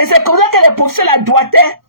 Et c'est comme ça que les professeurs la doigtaient.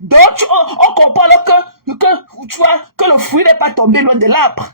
Donc, on comprend que, tu vois, que le fruit n'est pas tombé loin de l'arbre.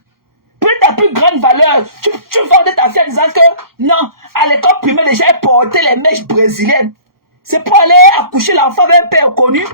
Puis ta plus grande valeur, tu vendais ta fille en disant que non, à l'école primaire déjà, elle portait les mèches brésiliennes. C'est pour aller accoucher l'enfant avec un père connu.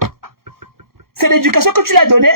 C'est l'éducation que tu lui as donnée.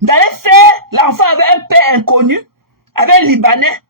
D'aller faire l'enfant avec un père inconnu, avec un Libanais.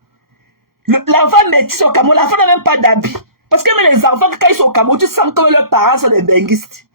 L'enfant métis au Cameroun, l'enfant n'a même pas d'habit. Parce que même les enfants, quand ils sont au Cameroun, tu sens que leurs parents sont des benguistes.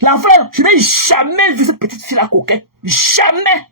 L'enfant, je n'ai jamais vu cette petite fille-là coquette. Jamais.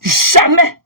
Jamais.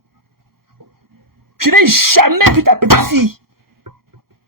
Je n'ai jamais vu ta petite fille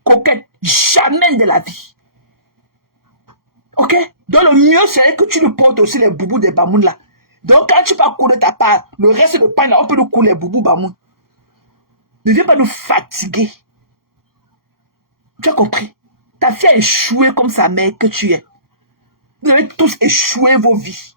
coquette. Jamais de la vie. Ok? Donc le mieux serait que tu lui portes aussi les boubous des bamoun là. Donc quand tu vas couler ta part, le reste de pain là, on peut nous couler les boubous bamoun. Ne viens pas nous fatiguer. Tu as compris? Ta fille a échoué comme sa mère que tu es. Vous avez tous échoué vos vies.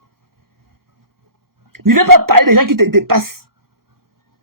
Ne viens pas parler des gens qui te dépassent.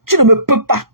Tu ne me peux pas.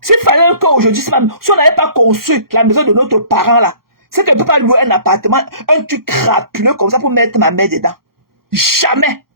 S'il fallait qu'aujourd'hui, si on n'avait pas construit la maison de notre parent là, c'est qu'elle ne peut pas louer un appartement, un truc crapuleux comme ça pour mettre ma mère dedans. Jamais.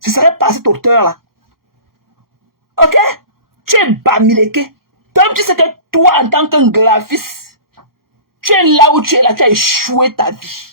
Ce serait pas cette hauteur-là. Ok? Tu es bamileke. Donc tu sais que toi, en tant qu'un graphiste, tu es là où tu es là, tu as échoué ta vie.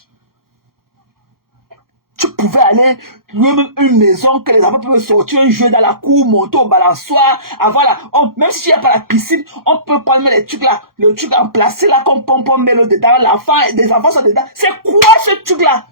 Tu pouvais aller louer même une maison que les enfants peuvent sortir un jeu dans la cour, monter au balançoire, avoir là, même si il n'y a pas la piscine, on peut prendre les trucs là, le truc en placé là, comme pompon, met l'eau dedans, l'enfant, les enfants sont dedans. C'est quoi ce truc là?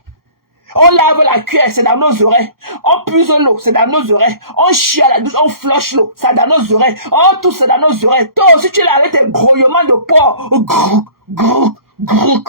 On lave la cuillère, c'est dans nos oreilles. On puise l'eau, c'est dans nos oreilles. On chie à la douche, on flush l'eau, c'est dans nos oreilles. On tousse, c'est dans nos oreilles. Toi aussi, tu es là avec tes grouillements de porc. Grou, grou, grou.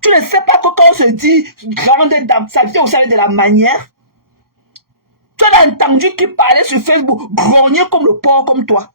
Tu ne sais pas que quand on se dit grande dame, ça vient aussi avec de la manière. Tu as entendu qui parlait sur Facebook, grogner comme le porc comme toi.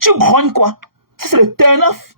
Tu grognes quoi? Ça, c'est le turn-off.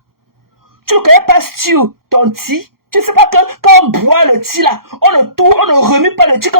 Tu ne connais pas Stu, ton ti. Tu ne sais pas que quand on boit le thé là, on ne tourne, on ne remue pas le thé, on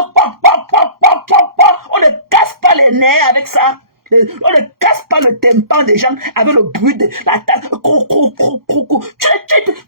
ne casse pas les nerfs avec ça. On ne casse pas le tympan des gens avec le bruit de la tasse. Tu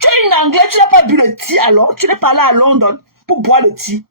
es une Anglaise, tu n'as pas bu le thé alors. Tu n'es pas là à London pour boire le thé.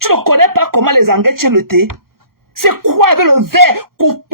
Tu ne connais pas comment les Anglais tiennent le thé. C'est quoi avec le verre pour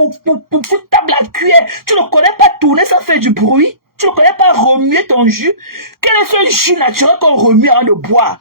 taper la cuillère? Tu ne connais pas tourner sans faire du bruit? Tu ne connais pas remuer ton jus? Quel est ce jus naturel qu'on remue avant de boire?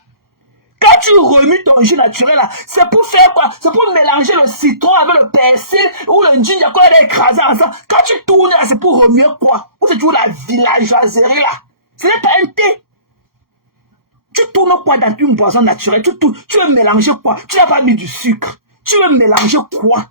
Quand tu remues ton jus naturel là, c'est pour faire quoi? C'est pour mélanger le citron avec le persil ou le ginger qu'on a écrasé ensemble. Quand tu tournes là, c'est pour remuer quoi? Ou c'est toujours la villageoiserie là? Ce n'est pas un thé. Tu tournes quoi dans une boisson naturelle? Tu veux mélanger quoi? Tu n'as pas mis du sucre. Tu veux mélanger quoi?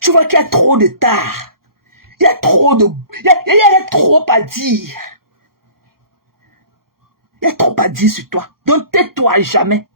Tu vois qu'il y a trop de tard. Il y a trop de... Il y a trop à dire. Il y a trop à dire sur toi. Donc tais-toi jamais.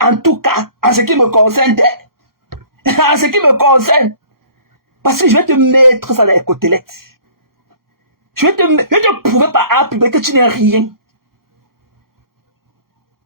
En tout cas, en ce qui me concerne, en ce qui me concerne, parce que je vais te mettre ça dans les côtelettes. Je vais te prouver par A plus B que tu n'es rien.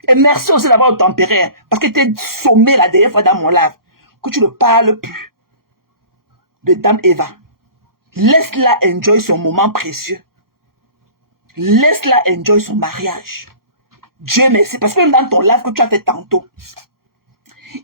Et merci aussi d'avoir tempéré, parce que tu es sommé la dernière fois dans mon live, que tu ne parles plus de Dame Eva. Laisse-la enjoy son moment précieux. Laisse-la enjoy son mariage. Dieu merci. Parce que même dans ton live que tu as fait tantôt,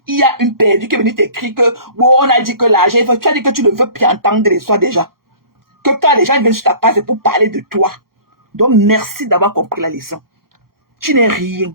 il y a une perdue qui est venue t'écrire que oh, on a dit que l'argent, tu as dit que tu ne veux plus entendre l'histoire des gens. Que quand les gens viennent sur ta page, c'est pour parler de toi. Donc merci d'avoir compris la leçon. Tu n'es rien.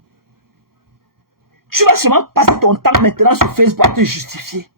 Tu vas seulement passer ton temps maintenant sur Facebook à te justifier.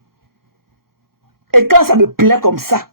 Et quand ça me plaît comme ça,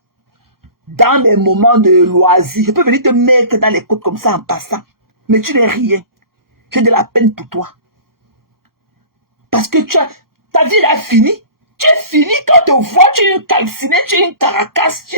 dans des moments de loisir, je peux venir te mettre dans les côtes comme ça en passant. Mais tu n'es rien. J'ai de la peine pour toi. Parce que ta vie a fini. Tu es fini quand on te voit, tu es une calcinée, tu es une caracasse.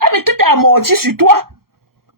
Ah mais tout est amorti sur toi.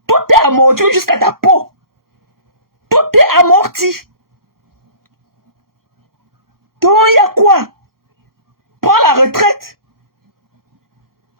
Tout est amorti jusqu'à ta peau. Tout est amorti. Donc il y a quoi? Prends la retraite.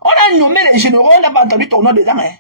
On a nommé les généraux, on n'a pas entendu ton nom dedans. Hein.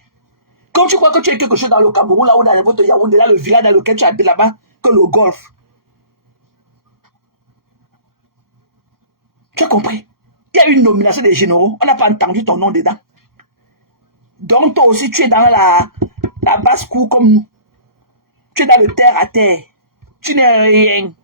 Quand tu crois que tu es quelque chose dans le Cameroun, là où dans votre Yaoundé, là, le village dans lequel tu habites là-bas, que le golf. Tu as compris? Il y a une nomination des généraux, on n'a pas entendu ton nom dedans. Donc toi aussi, tu es dans la basse-cour comme nous. Tu es dans le terre à terre. Tu n'es rien. Tu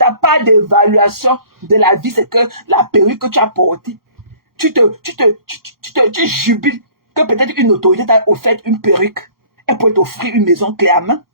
n'as pas d'évaluation de la vie, c'est que la perruque que tu as portée. Tu jubiles que peut-être une autorité t'a offert une perruque. Elle pourrait t'offrir une maison clé à main.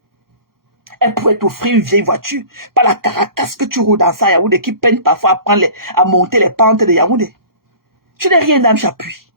Elle pourrait t'offrir une vieille voiture. Pas la caracasse que tu roules dans ça à Yaoundé qui peine parfois à monter les pentes de Yaoundé. Tu n'es rien, Dame Chapuis.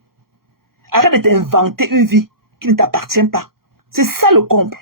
Arrête de t'inventer une vie qui ne t'appartient pas. C'est ça le comble.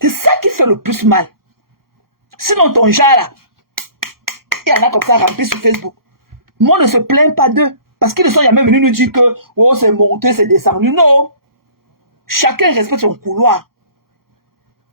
C'est ça qui fait le plus mal. Sinon, ton genre là, il y en a comme ça rempli sur Facebook. Moi, ne se plains pas d'eux. Parce qu'ils ne sont jamais venus nous dire que oh, c'est monté, c'est descendu. Non. Chacun respecte son couloir.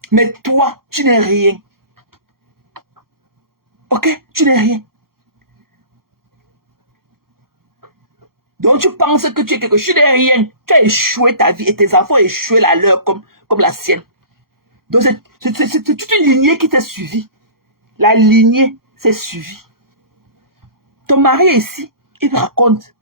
Mais toi, tu n'es rien. Ok? Tu n'es rien. Donc tu penses que tu es quelque chose de rien. Tu as échoué ta vie et tes enfants ont échoué la leur comme la sienne. Donc c'est toute une lignée qui t'a suivi. La lignée s'est suivie. Ton mari est ici, il te raconte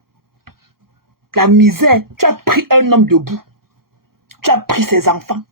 la misère. Tu as pris un homme debout. Tu as pris ses enfants.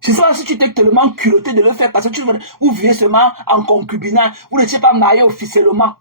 Je ne sais pas si tu t'es tellement culotté de le faire parce que tu vivais seulement en concubinat. Vous n'étiez pas marié officiellement.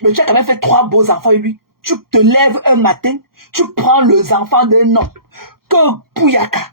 Mais tu as quand même fait 3 beaux enfants et lui. Tu te lèves un matin, tu prends les enfants d'un nom. Que Pouyaka.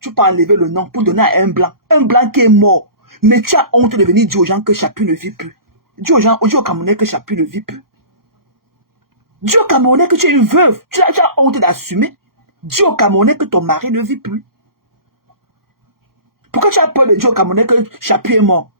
Tu peux enlever le nom pour donner à un blanc. Un blanc qui est mort. Mais tu as honte de venir dire aux gens que Chapuis ne vit plus. Dis aux gens, dis aux Camerounais que Chapuis ne vit plus. Dis aux Camerounais que tu es une veuve. Tu as honte d'assumer. Dis aux Camerounais que ton mari ne vit plus. Pourquoi tu as peur de dire aux Camerounais que Chapuis est mort?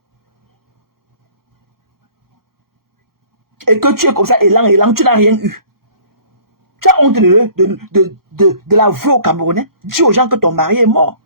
Et que tu es comme ça, élan, tu n'as rien eu. Tu as honte de l'avouer aux Camerounais. Dis aux gens que ton mari est mort.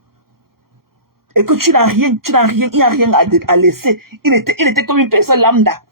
Et que tu n'as rien, il n'y a rien à laisser. Il était comme une personne lambda.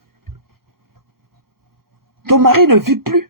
Ton mari ne vit plus.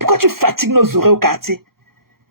Pourquoi tu fatigues nos oreilles au quartier?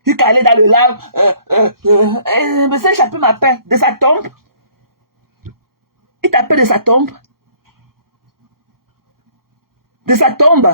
Tu es allé dans le lac, monsieur Chapuis m'appelle de sa tombe. Il t'appelle de sa tombe. De sa tombe.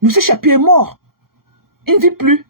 Monsieur Chapuis est mort. Il ne vit plus.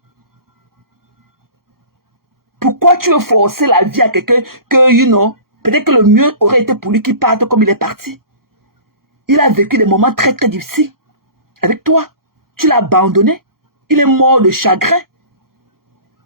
Pourquoi tu veux forcer la vie à quelqu'un que, peut-être que le mieux aurait été pour lui qu'il parte comme il est parti. Il a vécu des moments très très difficiles avec toi. Tu l'as abandonné. Il est mort de chagrin.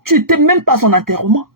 Tu n'étais même pas à son enterrement.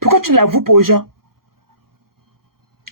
Pourquoi tu l'avoues pour les gens?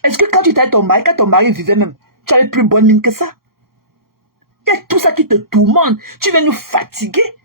Est-ce que quand tu étais avec quand ton mari vivait même, tu avais plus bonne mine que ça? Il y a tout ça qui te tourmente. Tu viens nous fatiguer.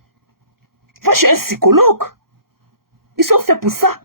Va chez un psychologue. Ils sont faits pour ça.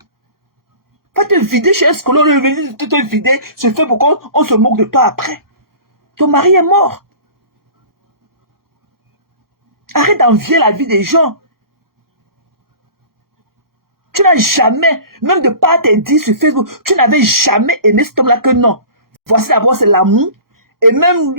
Va te vider chez un psychologue. Te vider, c'est fait pour qu'on se moque de toi après. Ton mari est mort. Arrête d'envier la vie des gens. Tu n'as jamais, même de pas te dire sur Facebook, tu n'avais jamais aimé cet homme-là que non. Voici d'abord, c'est l'amour. Et même,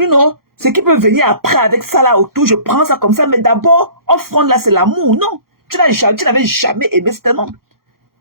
ce qui peut venir après avec ça là autour, je prends ça comme ça. Mais d'abord, en front là, c'est l'amour. Non. Tu n'avais jamais aimé cet homme.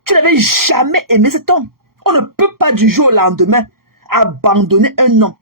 Tu n'avais jamais aimé cet homme. On ne peut pas du jour au lendemain abandonner un homme.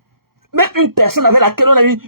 Même une personne avec laquelle on a eu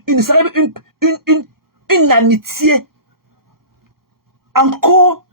une amitié. Encore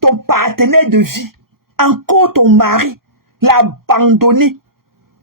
ton partenaire de vie, encore ton mari, l'abandonner,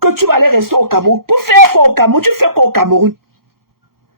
que tu vas aller rester au Cameroun. Pour faire quoi au Cameroun? Tu fais quoi au Cameroun?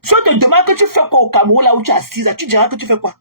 Si on te demande que tu fais quoi au Cameroun, là où tu es assise, tu diras que tu fais quoi?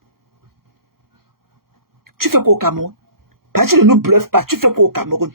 Tu fais quoi au Cameroun? Parce que tu ne nous bluffes pas, tu fais quoi au Cameroun?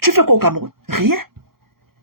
Tu fais quoi au Cameroun? Rien.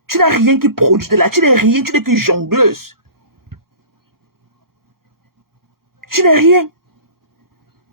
Tu n'as rien qui produit de là, tu n'es rien, tu n'es qu'une jongleuse. Tu n'es rien.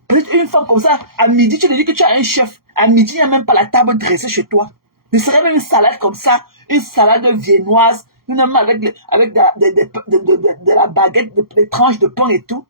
Peut-être une fois comme ça, à midi, tu te dis que tu as un chef. À midi, il n'y a même pas la table dressée chez toi. Il serait même une salade comme ça, une salade viennoise, avec de la baguette, des tranches de pain et tout.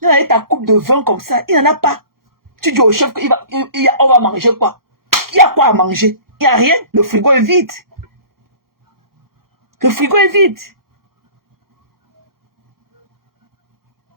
Il y a ta coupe de vin comme ça, il n'y en a pas. Tu dis au chef on va manger quoi? Il y a quoi à manger? Il n'y a rien, le frigo est vide. Le frigo est vide.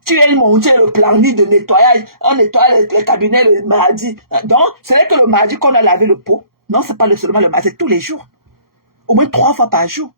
Tu viens monter le planning de nettoyage, on nettoie les cabinets le mardi. Donc, ce n'est que le mardi qu'on a lavé le pot. Non, ce n'est pas seulement le mardi, c'est tous les jours. Au moins 3 fois par jour.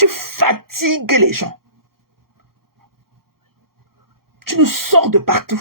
Tu fatigues les gens. Tu nous sors de partout.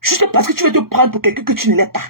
Juste parce que tu veux te prendre pour quelqu'un que tu ne l'es pas.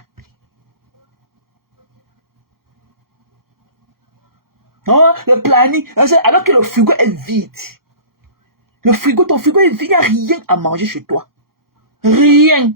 Non, le planning, alors que le frigo est vide. Ton frigo est vide, il n'y a rien à manger chez toi. Rien.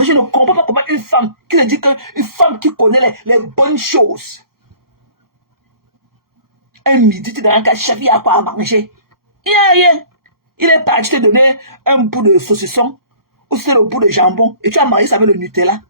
Je ne comprends pas comment une femme qui se dit qu'une femme qui connaît les bonnes choses. Un midi, tu donnes un chef, il y a quoi à manger. Il n'y a rien. Il est parti te donner un bout de saucisson ou c'est le bout de jambon et tu as mangé ça avec le Nutella.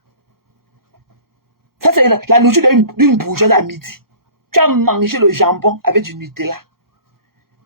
Ça, c'est la nourriture d'une bourgeoise à midi. Tu as mangé le jambon avec du Nutella.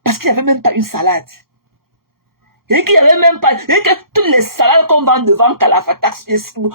Parce qu'il n'y avait même pas une salade. Et qu'il n'y avait même pas... Et que toutes les salades qu'on vend devant Kalafatax,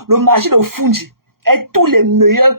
le marché de Fundi, et tous les meilleurs...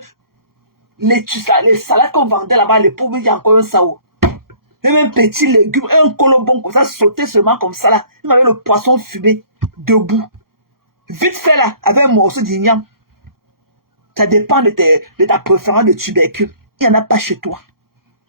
Les salades qu'on vendait là-bas, les pauvres, il y a encore un sao. Et même petits légumes, un colobon comme ça, sauté seulement comme ça là. Il y avait le poisson fumé, debout. Vite fait là, avec un morceau d'igname. Ça dépend de ta préférence de tubercule. Il n'y en a pas chez toi.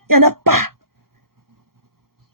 Il n'y en a pas.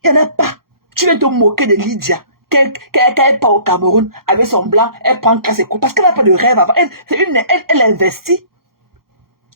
Il n'y en a pas. Tu viens te moquer de Lydia. Qu'elle n'est pas au Cameroun avec son blanc, elle prend casse et coups. Parce qu'elle n'a pas de rêve avant. Elle investit.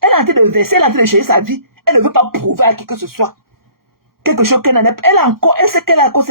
Elle est en train d'investir, elle est en train de chercher sa vie. Elle ne veut pas prouver à qui que ce soit. Quelque chose qu'elle n'en a pas. Elle sait qu'elle a encore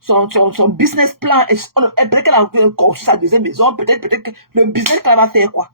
son business plan. Peut-être qu'elle a construit sa deuxième maison. Peut-être que le business qu'elle va faire quoi.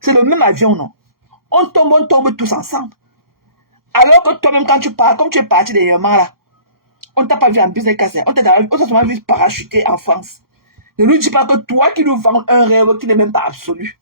C'est le même avion, non? On tombe tous ensemble. Alors que toi-même, quand tu pars, comme tu es parti dernièrement là, on ne t'a pas vu en business class. On t'a seulement vu parachuter en France. Ne nous dis pas que toi qui nous vends un rêve qui n'est même pas absolu.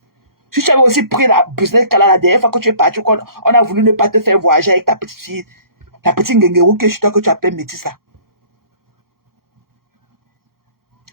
Si tu avais aussi pris la business class la dernière fois que tu es parti, on a voulu ne pas te faire voyager avec ta petite fille, ta petite Ngengerou que tu appelles métisse là.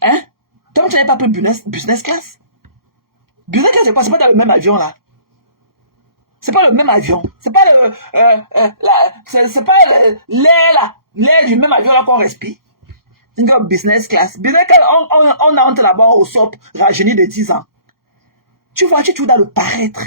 Hein? Toi, tu n'avais pas pris business class? Business class, c'est quoi? C'est pas dans le même avion là. C'est pas le même avion. C'est pas c'est pas l'air là. L'air du même avion là qu'on respire. C'est une business class. Business class, on entre là-bas au SOP, rajeuni de 10 ans. Tu vois, tu es toujours dans le paraître.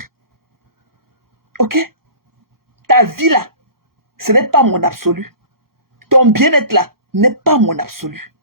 Ok? Ta vie là, ce n'est pas mon absolu. Ton bien-être là n'est pas mon absolu.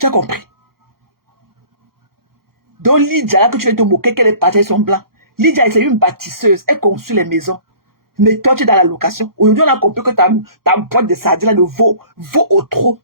Tu as compris? Donc Lydia, là que tu viens te moquer qu'elle est partie son blanc. Lydia, c'est une bâtisseuse. Elle construit les maisons. Mais toi, tu es dans la location. Aujourd'hui, on a compris que ta boîte de sardines là vaut au trop.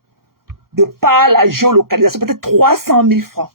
De par la géolocalisation, peut-être 300 000 francs.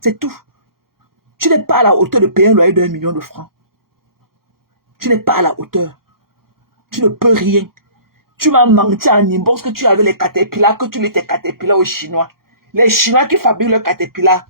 C'est tout. Tu n'es pas à la hauteur de payer un loyer de 1 million de francs. Tu n'es pas à la hauteur. Tu ne peux rien. Tu m'as menti en inbox que tu avais les caterpillars, que tu étais caterpillars aux Chinois. Les Chinois qui fabriquent leurs caterpillars,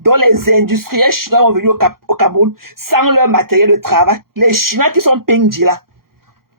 dont les industriels chinois vont venir au Cameroun sans leur matériel de travail. Les Chinois qui sont pingdi là.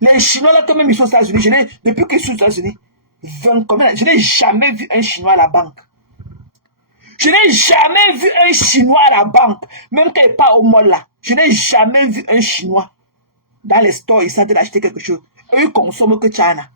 Les Chinois là, quand même ils sont aux États-Unis. Depuis qu'ils sont aux États-Unis, je n'ai jamais vu un Chinois à la banque. Je n'ai jamais vu un Chinois à la banque. Même quand il n'est pas au mall là. Je n'ai jamais vu un Chinois dans les stores, ils sont d'acheter quelque chose. Eux, ils consomment que China.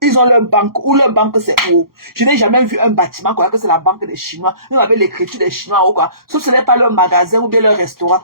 Ils ont leur banque, ou leur banque c'est où. Je n'ai jamais vu un bâtiment quoi que c'est la banque des Chinois. Nous avons l'écriture des Chinois ou quoi. Sauf que ce n'est pas leur magasin ou bien leur restaurant.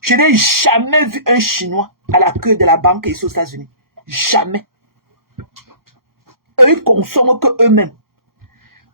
Je n'ai jamais vu un Chinois à la queue de la banque ici aux États-Unis. Jamais. Eux, ils consomment que eux-mêmes.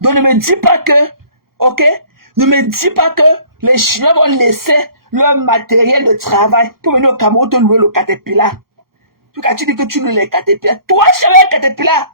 Donc ne me dis pas que, ok, ne me dis pas que les Chinois vont laisser leur matériel de travail pour venir au Cameroun te louer le caterpillar. Tu dis que tu loues les caterpillars. Toi, tu avais un caterpillar.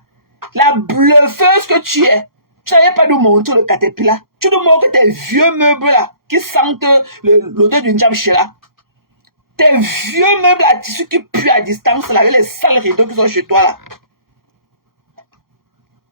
La bluffeuse que tu es. Tu n'avais pas nous montrer le caterpillar. Tu nous montres tes vieux meubles là, qui sentent l'odeur d'une jamchela. Tes vieux meubles à tissu qui puent à distance là, les sales rideaux qui sont chez toi là.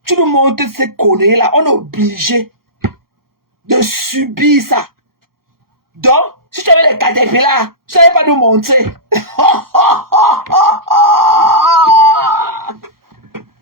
Tu nous montres ces conneries là. On est obligé de subir ça. Donc, si tu avais les caterpillars, tu n'avais pas nous montrer.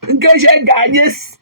Que j'ai gagné 16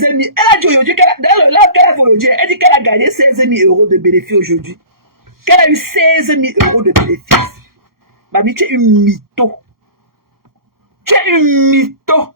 000. Elle a dit aujourd'hui, dans le live qu'elle a fait aujourd'hui, elle dit qu'elle a gagné 16 000 euros de bénéfices aujourd'hui. Qu'elle a eu 16 000 euros de bénéfices. Mamie, tu es une mytho. Tu es une mytho.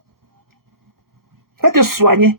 Va te soigner.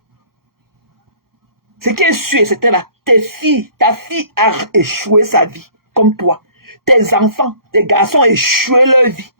Ce qui est sûr, c'était là. Ta fille a échoué sa vie, comme toi. Tes enfants, tes garçons échoué leur vie.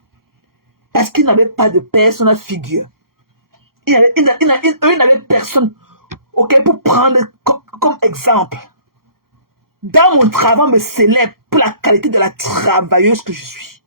Parce qu'ils n'avaient pas de personne à figure. Ils n'avaient personne, ok, pour prendre comme exemple. Dans mon travail, on me célèbre pour la qualité de la travailleuse que je suis.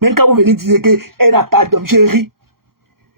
Même quand vous venez dire qu'elle n'a pas d'homme, je ris.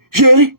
Je ris.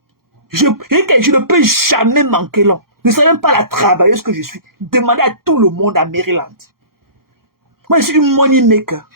Je ne peux jamais manquer l'homme. Ne savez même pas la travailleuse que je suis. Demandez à tout le monde à Maryland. Moi, je suis une money maker.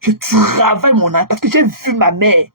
Je travaille mon âme parce que j'ai vu ma mère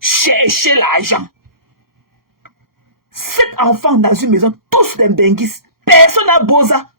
chercher l'argent. 7 enfants dans une maison, tous des benguis. Personne n'a bosa.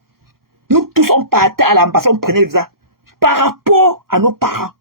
Nous tous, on partait à l'ambassade, on prenait le visa. Par rapport à nos parents.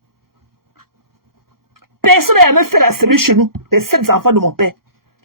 Personne n'a même fait la cellule chez nous. Les 7 enfants de mon père.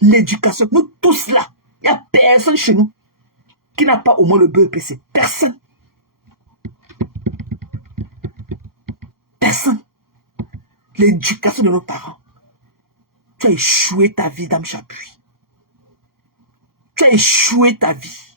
L'éducation. Nous tous là. Il n'y a personne chez nous qui n'a pas au moins le BEPC. Personne. Personne. L'éducation de nos parents. Tu as échoué ta vie, Dame Chapuis. Tu as échoué ta vie.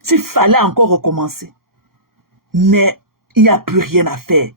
S'il fallait encore recommencer. Mais il n'y a plus rien à faire.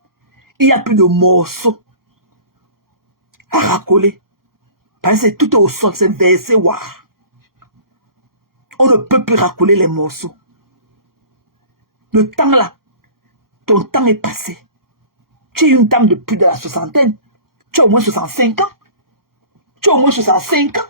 Il n'y a plus de morceaux à racoler. Parce que tout est au sol, c'est versé. Wow. On ne peut plus racoler les morceaux. Le temps là, ton temps est passé. Tu es une dame de plus de la soixantaine. Tu as au moins 65 ans. Tu as au moins 65 ans.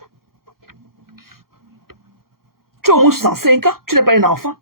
Tu as au moins 65 ans. Tu n'es pas un enfant.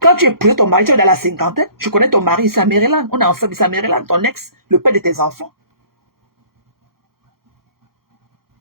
Quand tu es pris ton mari, tu es dans la cinquantaine. Je connais ton mari ici à Maryland. On est ensemble ici à Maryland. Ton ex, le père de tes enfants.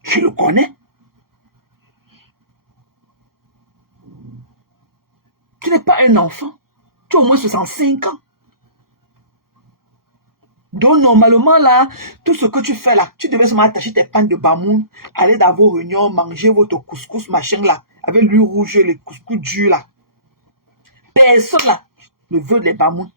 Je le connais. Tu n'es pas un enfant. Tu as au moins 65 ans. Donc, normalement, là, tout ce que tu fais là, tu devais seulement attacher tes pannes de bamoun, aller dans vos réunions, manger votre couscous, machin là, avec l'huile rouge, les couscous durs là. Personne là ne veut les bamoun.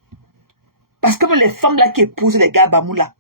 Parce que même les femmes là qui épousent les gars bamoun là,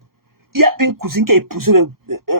il y a une cousine qui a épousé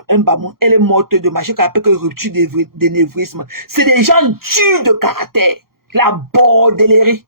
un bamoun, elle est morte de machin qu'on appelle rupture d'énévrisme. C'est des gens durs de caractère. La bordellerie.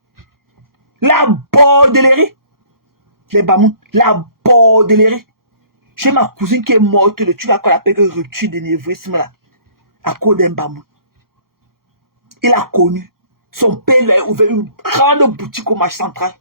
La bordellerie. Les bamoun, la bordellerie. J'ai ma cousine qui est morte de tuer qu'on appelle rupture d'énévrisme là, à cause d'un bamoun. Il a connu. Son père lui a ouvert une grande boutique au marché central.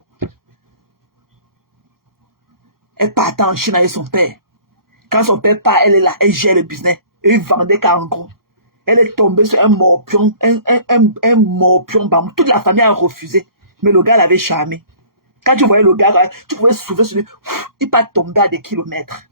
Elle partait en Chine avec son père. Quand son père part, elle est là, elle gère le business. Et il vendait qu'en gros. Elle est tombée sur un morpion, un morpion bamoun. Toute la famille a refusé. Mais le gars l'avait charmé. Quand tu voyais le gars, tu pouvais soulever sur lui. Il pas tomber à des kilomètres.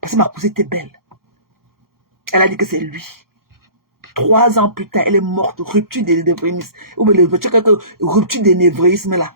Parce que ma cousine était belle. Elle a dit que c'est lui. 3 ans plus tard, elle est morte. Rupture d'énévrisme. Ou bien rupture d'énévrisme là.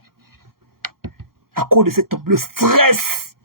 À cause de cette tombe. Le stress.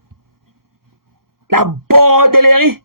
La bordellerie.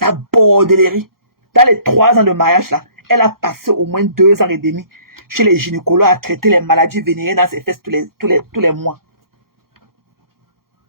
La bordellerie. Dans les 3 ans de mariage là, elle a passé au moins 2 ans et demi chez les gynécologues à traiter les maladies vénériennes dans ses fesses tous les mois.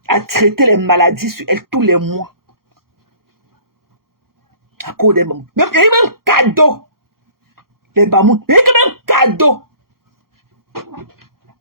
À traiter les maladies sur elle tous les mois. À cause des mamans. Même, il y a même un cadeau. Les bamoun. Il y a même un cadeau.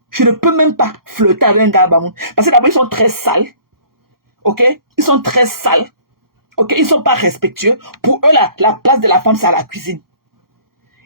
Je ne peux même pas flirter avec un gars bamoun. Parce que d'abord, ils sont très sales. Ok? Ils sont très sales. Ok? Ils ne sont pas respectueux. Pour eux, la place de la femme, c'est à la cuisine.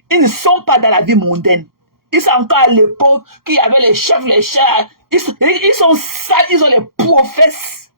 Ils ne sont pas dans la vie mondaine. Ils sont encore à l'époque qu'il y avait les chefs, les chats. Ils sont sales, ils ont les professes.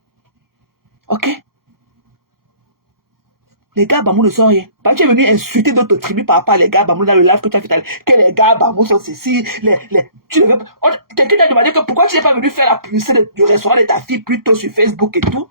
Ok? Les gars Bamou ne sont rien. Parce que tu es venu insulter d'autres tribus par rapport à les gars Bamou dans le live que tu as fait. Que les gars Bamou sont ceci. Quelqu'un t'a demandé que pourquoi tu n'es pas venu faire la publicité du restaurant de ta fille plutôt sur Facebook et tout.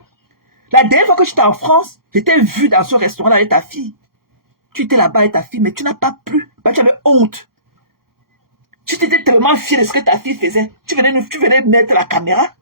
La dernière fois que j'étais en France, j'étais vu dans ce restaurant avec ta fille. Tu étais là-bas avec ta fille, mais tu n'as pas plu. Parce que tu avais honte. Tu étais tellement fier de ce que ta fille faisait. Tu venais mettre la caméra.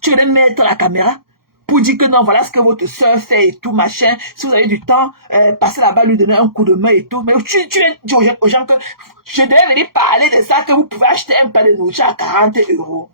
Tu venais mettre la caméra pour dire que non, voilà ce que votre soeur fait et tout, machin. Si vous avez du temps, passez là-bas, lui donner un coup de main et tout. Mais tu viens dire aux gens que je devais venir parler de ça, que vous pouvez acheter un pain de nourriture à 40 €.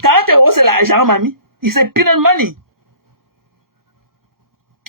40 €, c'est l'argent, mamie. C'est peanut money.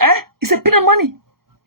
Hein? C'est peanut money.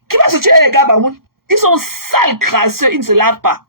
Qui va se tuer les gars, Bamoun? Ils sont sales, crasseux, ils ne se lavent pas.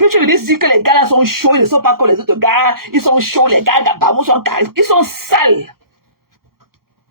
Que tu veux dire que les gars là sont chauds, ils ne sont pas comme les autres gars, ils sont chauds, les gars Gabamou sont carrés, ils sont sales.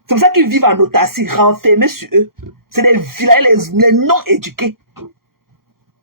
C'est pour ça qu'ils vivent en autarcie, renfermés sur eux. C'est des vilains, les non-éduqués.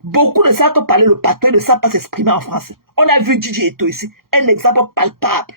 Beaucoup ne savent pas parler le patron, ne savent pas s'exprimer en français. On a vu Gigi Eto ici, un exemple palpable.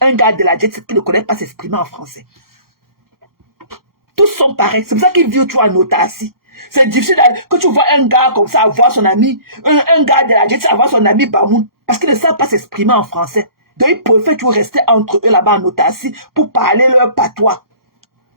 Un gars de la jet qui ne connaît pas s'exprimer en français. Tous sont pareils. C'est pour ça qu'ils vivent toujours en autarcie. C'est difficile que tu vois un gars comme ça avoir son ami, un gars de la jet avoir son ami Bamoun, parce qu'ils ne savent pas s'exprimer en français. Donc ils préfèrent toujours rester entre eux là-bas en autarcie pour parler leur patois.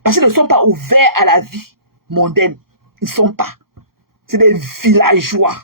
Parce qu'ils ne sont pas ouverts à la vie mondaine. Ils ne sont pas. C'est des villageois.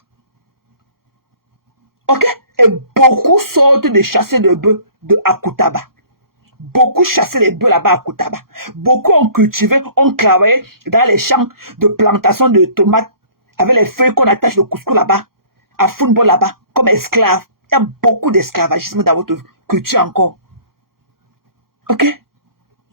Ok? Et beaucoup sortent de chasser de bœufs de Akutaba. Beaucoup chassaient les bœufs là-bas à Koutaba. Beaucoup ont cultivé, ont travaillé dans les champs de plantation de tomates avec les feuilles qu'on attache le couscous là-bas, à football là-bas, comme esclaves. Il y a beaucoup d'esclavagisme dans votre culture encore. Ok?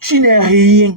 Tu n'es rien.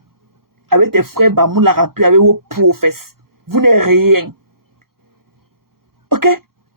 Avec tes frères Bamoun la rempli avec vos professes. Vous n'êtes rien. Ok?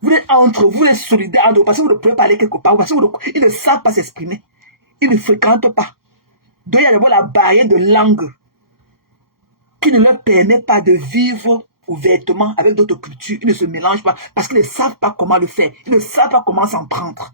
Vous êtes entre vous, êtes solidaires entre vous, parce que vous ne pouvez pas aller quelque part, parce qu'ils ne savent pas s'exprimer. Ils ne fréquentent pas. Donc il y a d'abord la barrière de langue qui ne leur permet pas de vivre ouvertement avec d'autres cultures. Ils ne se mélangent pas parce qu'ils ne savent pas comment le faire. Ils ne savent pas comment s'en prendre.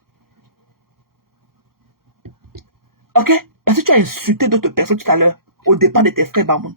Ok? Parce que tu as insulté d'autres personnes tout à l'heure au dépens de tes frères Bamoun.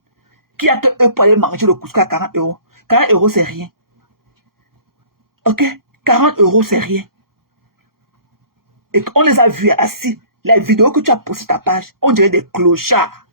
Qui a que eux pour aller manger le couscous à 40 €. 40 € c'est rien. Ok? 40 € c'est rien. Et on les a vus assis. La vidéo que tu as postée sur ta page, on dirait des clochards.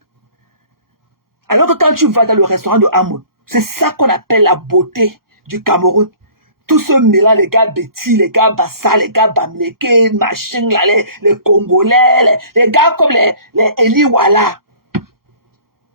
Alors que quand tu vas dans le restaurant de Hamoun, c'est ça qu'on appelle la beauté du Cameroun. Tous ceux mélange, les gars Betty, les gars Bassa, les gars Bamleke, machin, là, les Congolais, les gars comme les Eli Walla.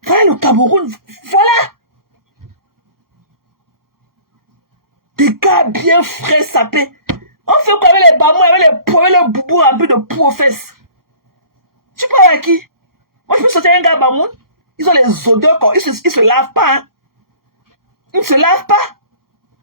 Voilà le Cameroun, voilà. Des gars bien frais, sapés. On fait quoi avec les bamous, avec les poils, le boubou rempli de professes. Tu parles à qui? Moi, je peux sortir un gars Bamoun. Ils ont les odeurs, ils se lavent pas. Hein. Ils ne se lavent pas.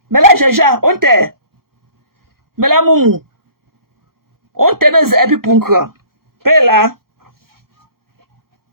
Mais là, Jaja, on t'est. Mais là, Moumou, on t'est dans les épis pour quoi? Père là.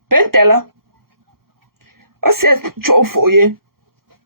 Père là. On sait, tu es au foyer.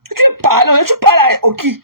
Tu parles à qui?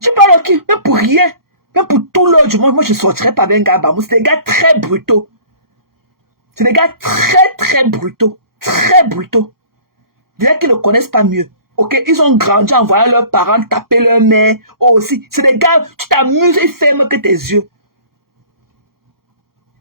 Tu parles à qui? Même pour rien. Même pour tout l'autre du monde, moi, je ne sortirais pas avec un gars Bamoun. C'est des gars très brutaux. C'est des gars très, très brutaux. Très brutaux. Des gars qui ne connaissent pas mieux. Ok, ils ont grandi en voyant leurs parents taper leur mère. Oh, aussi. C'est des gars, tu t'amuses, ils ferment que tes yeux.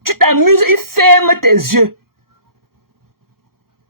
Tu t'amuses, ils ferment tes yeux.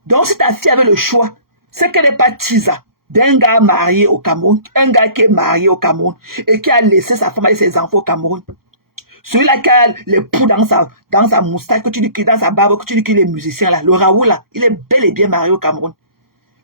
Donc, si ta fille avait le choix, c'est qu'elle n'est pas Tisa, d'un gars marié au Cameroun, un gars qui est marié au Cameroun et qui a laissé sa femme et ses enfants au Cameroun. Celui-là qui a les poux dans sa moustache, que tu dis qu'il dans sa barbe, que tu dis qu'il est musicien là, le Raoul là, il est bel et bien marié au Cameroun.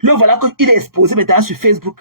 Le voilà qu'il est exposé maintenant sur Facebook.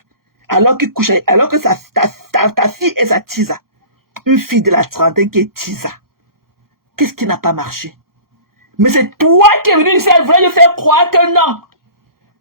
Alors qu'il couche, alors que ta fille est sa Tisa. Une fille de la trentaine qui est Tisa. Qu'est-ce qui n'a pas marché? Mais c'est toi qui es venu ici, elle voulait lui faire croire que non.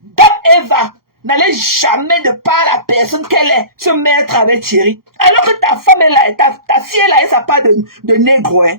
Dame Eva n'allait jamais de par la personne qu'elle est se mettre avec Thierry. Alors que ta femme est là, ta fille est là avec sa part de négro. Hein.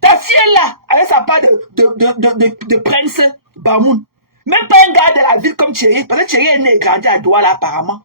Ta fille est là avec sa part de prince Bamoun. Même pas un gars de la ville comme Thierry, parce que Thierry est né et grandi à Douala apparemment.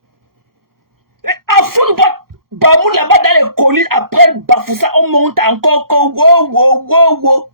En football, Bamoun là-bas dans les collines, après Bafoussa, on monte encore, wow.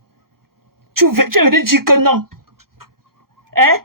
Tu veux dire que non. Hein?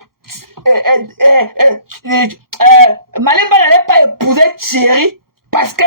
Malimba n'allait pas épouser Thierry parce que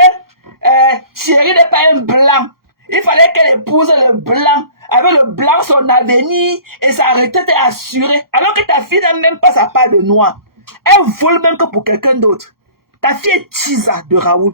Thierry n'est pas un blanc. Il fallait qu'elle épouse le blanc. Avec le blanc, son avenir et sa retraite est assurée. Alors que ta fille n'a même pas sa part de noir. Elle vole même que pour quelqu'un d'autre. Ta fille est Tisa de Raoul.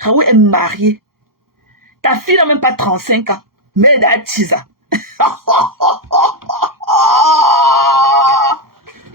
Raoul est marié. Ta fille n'a même pas 35 ans. Mais elle est Tisa.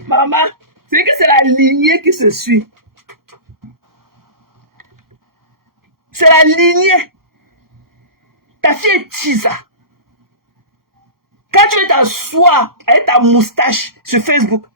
Maman, c'est que c'est la lignée qui se suit. C'est la lignée. Ta fille est Tisa. Quand tu es t'asseoir avec ta moustache sur Facebook,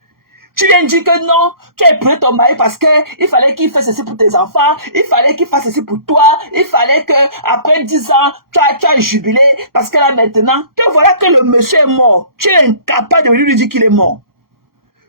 Tu viens dire que non, tu as épousé ton mari parce qu'il fallait qu'il fasse ceci pour tes enfants, il fallait qu'il fasse ceci pour toi, il fallait qu'après 10 ans, tu as jubilé parce que là maintenant, te voilà que le monsieur est mort. Tu es incapable de lui dire qu'il est mort.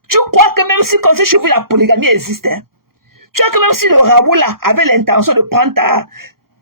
Tu crois que même si, comme si chez vous, la polygamie existe, hein, tu vois que même si le rabou là avait l'intention de prendre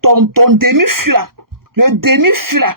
ton demi-fût là, le demi-fût là,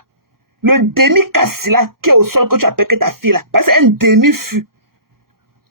le demi-cassi là, qui est au sol que tu appelles que ta fille là, parce que c'est un demi-fût.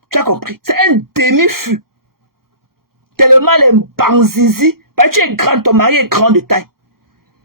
Tu as compris? C'est un demi-fût. Tellement les banzizi, parce que tu es grand, ton mari est grand de taille.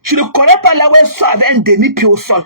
Je ne connais pas là où elle soit avec un demi-pied au sol.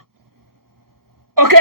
Ok?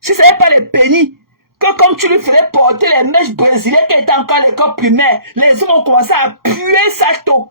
Si ce n'est pas les pénis, que comme tu lui faisais porter les mèches brésiliennes qui étaient encore à l'école primaire, les hommes ont commencé à puer sa tôt.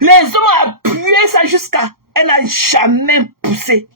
Les hommes ont pué ça jusqu'à... Elle n'a jamais poussé.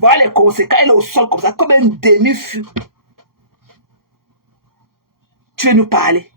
Voilà les conséquences. Elle est au sol comme ça, comme un demi-fût. Tu veux nous parler?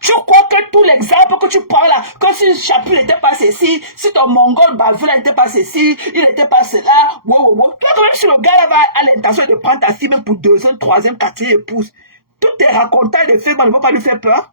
Tu crois que tout l'exemple que tu prends là, que si Chapu n'était pas ceci, si ton Mongol Bavula n'était pas ceci, il n'était pas cela, wow. Toi, quand même, si le gars là a l'intention de prendre ta fille même pour 2e, 3e, 4e épouse, tous tes racontants de faits ne vont pas lui faire peur.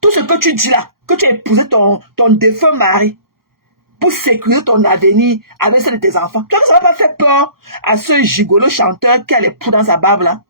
Tout ce que tu dis là, que tu as épousé ton défunt mari pour sécuriser ton avenir avec celle de tes enfants, toi, ça ne va pas faire peur à ce gigolo chanteur qui a les poux dans sa barbe là,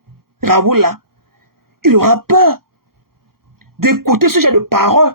Raoul là. Il aura peur d'écouter ce genre de paroles.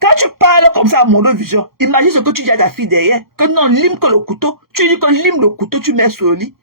Quand tu parles comme ça à Mondovision, imagine ce que tu dis à ta fille derrière. Que non, lime que le couteau. Tu dis que lime le couteau, tu mets sur le lit.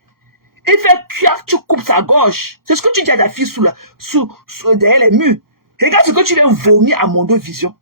Il fait cuire, tu coupes sa gorge. C'est ce que tu dis à ta fille derrière les murs. Regarde ce que tu viens vomir à Mondovision.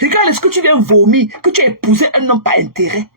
Regarde ce que tu viens vomir, que tu as épousé un homme par intérêt.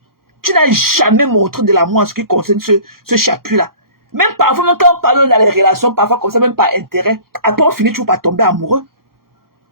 Tu n'as jamais montré de l'amour en ce qui concerne ce chapitre-là. Même parfois, même quand on parle dans les relations, parfois comme ça, même par intérêt, après on finit toujours par tomber amoureux.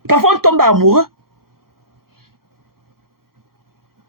Parfois on tombe amoureux.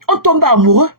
On tombe amoureux.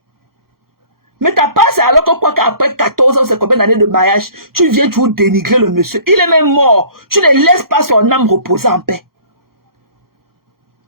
Mais t'as pas ça alors qu'on croit qu'après 14 ans, c'est combien d'années de mariage, tu viens toujours dénigrer le monsieur. Il est même mort. Tu ne laisses pas son âme reposer en paix.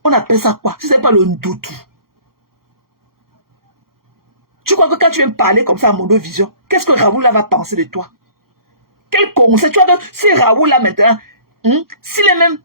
On appelle ça quoi? Si ce n'est pas le ndoutou. Tu crois que quand tu viens parler comme ça à Mondovision, qu'est-ce que Raoul là va penser de toi? Quel conseil? Tu vois que si Raoul là maintenant, s'il est même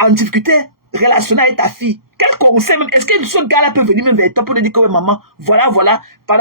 en difficulté relationnelle avec ta fille, quel conseil même? Est-ce que ce gars-là peut venir même vers toi pour te dire que maman, voilà,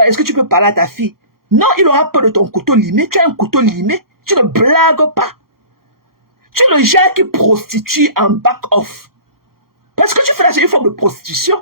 est-ce que tu peux parler à ta fille? Non, il aura peur de ton couteau limé. Tu as un couteau limé, tu ne blagues pas. Tu es le genre qui prostitue en back-off. Parce que tu fais une forme de prostitution.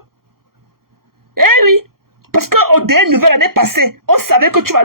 Eh oui. Parce qu'au dernier nouvelle l'année passée, on savait que tu as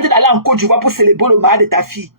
dit d'aller en Côte d'Ivoire pour célébrer le mariage de ta fille.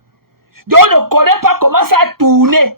Donc on ne connaît pas comment ça a tourné.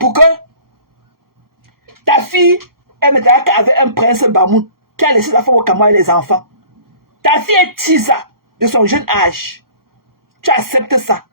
Pour que ta fille, elle me dirait qu'avec un prince Bamoun qui a laissé sa femme au Cameroun et les enfants. Ta fille est Tisa de son jeune âge. Tu acceptes ça.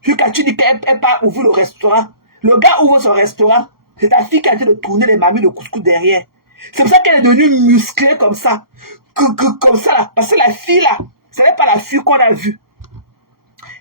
Jusqu'à tu dis qu'elle n'a pas ouvert le restaurant. Le gars ouvre son restaurant. C'est ta fille qui a été de tourner les mamies de couscous derrière. C'est pour ça qu'elle est devenue musclée comme ça. Comme ça là. Parce que la fille là, ce n'est pas la fille qu'on a vue.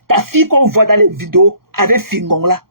Ta fille qu'on voit dans les vidéos avec Fingon là.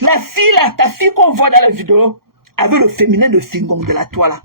La fille là, ta fille qu'on voit dans les vidéos avec le féminin de Fingon de la toile là.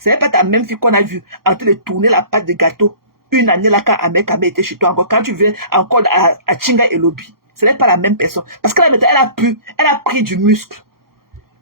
Ce n'est pas ta même fille qu'on a vue en train de tourner la pâte de gâteau. Une année là quand Amekame était chez toi encore. Quand tu viens encore à Chinga et Lobby. Ce n'est pas la même personne. Parce que là, elle a pris du muscle.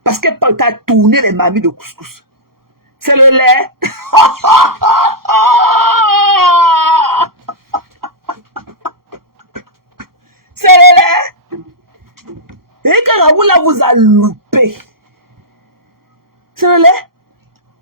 Parce qu'elle t'a tourné les mamies de couscous. C'est le lait. C'est le lait. Et quand Raoul là vous a loupé. C'est le lait.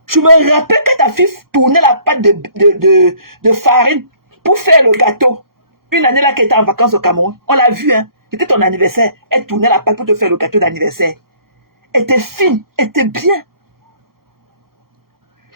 Je me rappelle que ta fille tournait la pâte de farine pour faire le gâteau. Une année là qu'elle était en vacances au Cameroun. On l'a vu, hein. C'était ton anniversaire. Elle tournait la pâte pour te faire le gâteau d'anniversaire. Elle était fine, elle était bien.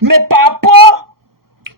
Mais par rapport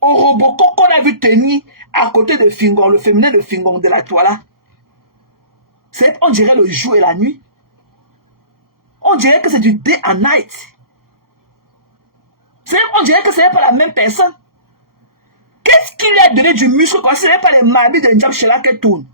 au robocop qu'on a vu tenir à côté de Fingon, le féminin de Fingon de la toile, on dirait le jour et la nuit. On dirait que c'est du day and night. On dirait que ce n'est pas la même personne. Qu'est-ce qui lui a donné du muscle quand ce n'est pas les mamies de N'Djam Shela qui tournent?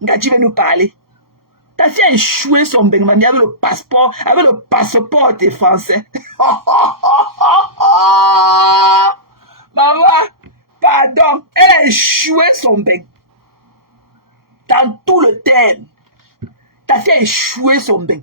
Ngadji va nous parler. Ta fille a échoué son Bengmami avec le passeport des Français. Maman, Pardon, elle a échoué son bain. Dans tout le terme. Ta fille a échoué son bain.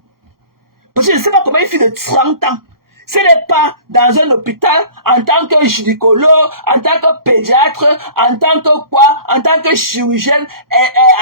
Parce que je ne sais pas comment une fille de 30 ans, ce n'est pas dans un hôpital, en tant que gynécologue, en tant que pédiatre, en tant que quoi, en tant que chirurgienne,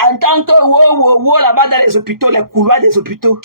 en tant que là-bas dans les hôpitaux, les couloirs des hôpitaux.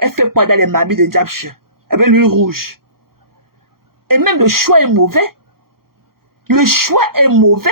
Elle fait quoi dans les mamies de Diabche avec l'huile rouge? Et même le choix est mauvais. Le choix est mauvais.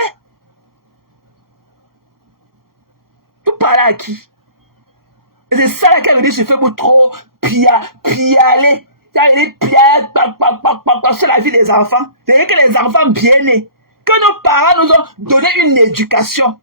Tu parles à qui? Et c'est ça qu'elle me dit, je fais pour trop pialer. Sur la vie des enfants. C'est que les enfants bien nés, que nos parents nous ont donné une éducation.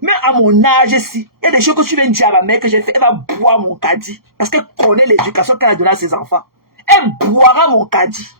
Mais à mon âge ici, il y a des choses que tu viens de dire à ma mère que j'ai fait, elle va boire mon caddie. Parce qu'elle connaît l'éducation qu'elle a donnée à ses enfants. Elle boira mon caddie.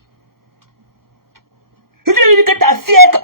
Je te dis que ta fille, elle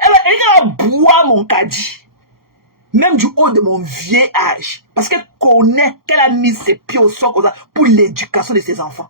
va boire mon caddie. Même du haut de mon vieil âge. Parce qu'elle connaît qu'elle a mis ses pieds au sol comme ça pour l'éducation de ses enfants.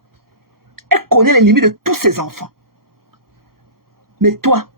Elle connaît les limites de tous ses enfants. Mais toi,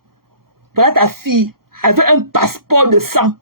voilà ta fille avec un passeport de sang.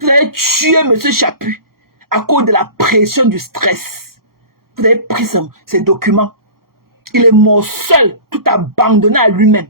Vous avez tué M. Chaput à cause de la pression du stress. Vous avez pris ses documents. Il est mort seul, tout abandonné à lui-même.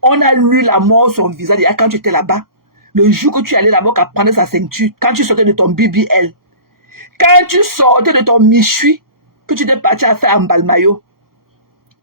On a lu la mort sur son visage quand tu étais là-bas. Le jour que tu allais là-bas à prendre sa ceinture, quand tu sortais de ton BBL, quand tu sortais de ton Michui, que tu étais parti à faire en Balmayo.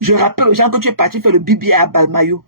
Je rappelle aux gens que tu es parti faire le BBL à Balmayo.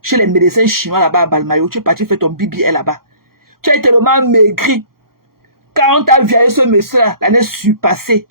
Chez les médecins chinois là-bas à Balmayo, tu es parti faire ton BBL là-bas. Tu as tellement maigri. Quand on t'a vu ce monsieur-là, l'année surpassée,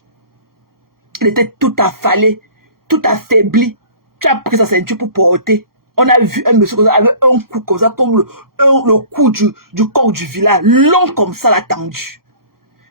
il était tout affalé, tout affaibli. Tu as pris sa ceinture pour porter. On a vu un monsieur avec un cou comme ça, comme le cou du corps du village, long comme ça, là, tendu.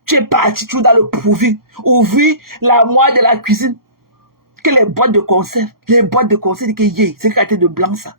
Tu es parti tout dans le prouvi, ouvrir la moelle de la cuisine, que les boîtes de conserve, c'est que la tête de blanc, ça.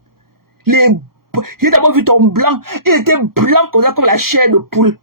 J'ai d'abord vu ton blanc, il était blanc comme ça, comme la chair de poule.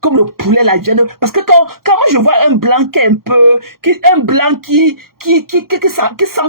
Comme le poulet, la viande. Parce que quand je vois un blanc qui est un blanc qui sent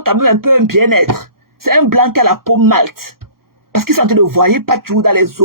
quand même un peu un bien-être. C'est un blanc qui a la peau malte. Parce qu'il sentait ne voyait pas toujours dans les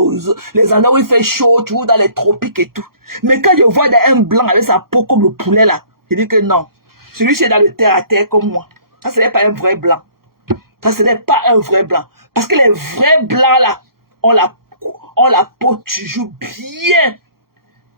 endroits où il fait chaud, toujours dans les tropiques et tout. Mais quand je vois un blanc avec sa peau comme le poulet là, je dis que non. Celui-ci est dans le terre à terre comme moi. Ça, ce n'est pas un vrai blanc. Ça, ce n'est pas un vrai blanc. Parce que les vrais blancs là, ont la peau toujours bien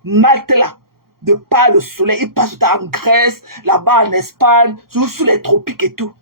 malte là. De par le soleil. Ils passent en Grèce, là-bas en Espagne, sous les tropiques et tout.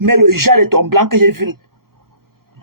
Mais le genre de ton blanc que j'ai vu,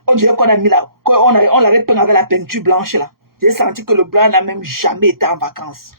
on dirait qu'on a mis là, on l'avait peint avec la peinture blanche là. J'ai senti que le blanc n'a même jamais été en vacances.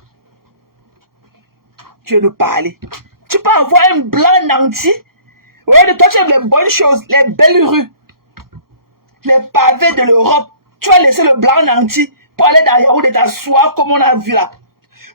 Tu veux nous parler? Tu peux avoir un blanc nanti. Ouais, de toi tu as les bonnes choses, les belles rues, les pavés de l'Europe. Tu vas laisser le blanc nanti pour aller dans les roues de t'asseoir comme on a vu là.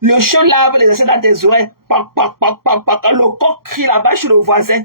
Le chien lave les essais dans tes oreilles. Le coq crie là-bas chez le voisin.